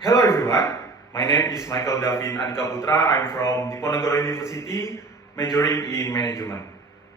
Hello everyone, my name is Michael Davin Andika Putra. I'm from Diponegoro University, majoring in management.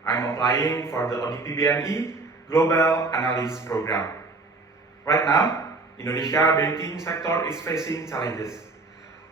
I'm applying for the ODP BNI Global Analyst Program. Right now, Indonesia banking sector is facing challenges.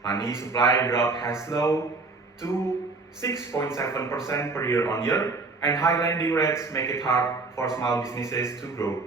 Money supply growth has slowed to 6.7% per year on year, and high lending rates make it hard for small businesses to grow.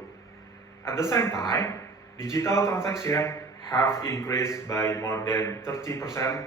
At the same time, digital transactions have increased by more than 30%,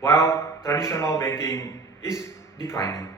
while traditional banking is declining.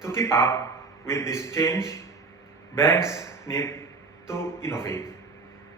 To keep up with this change, banks need to innovate.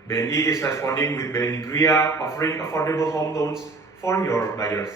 BNI is responding with BNI Gria, offering affordable home loans for your buyers.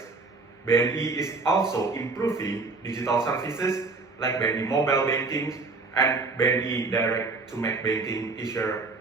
BNI is also improving digital services like BNI Mobile Banking and BNI Direct to make banking easier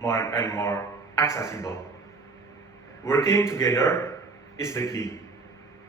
more and more accessible. Working together is the key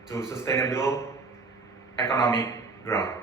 to sustainable economic growth.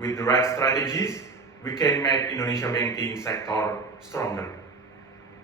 With the right strategies, we can make Indonesia banking sector stronger.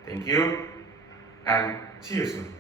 Thank you and see you soon.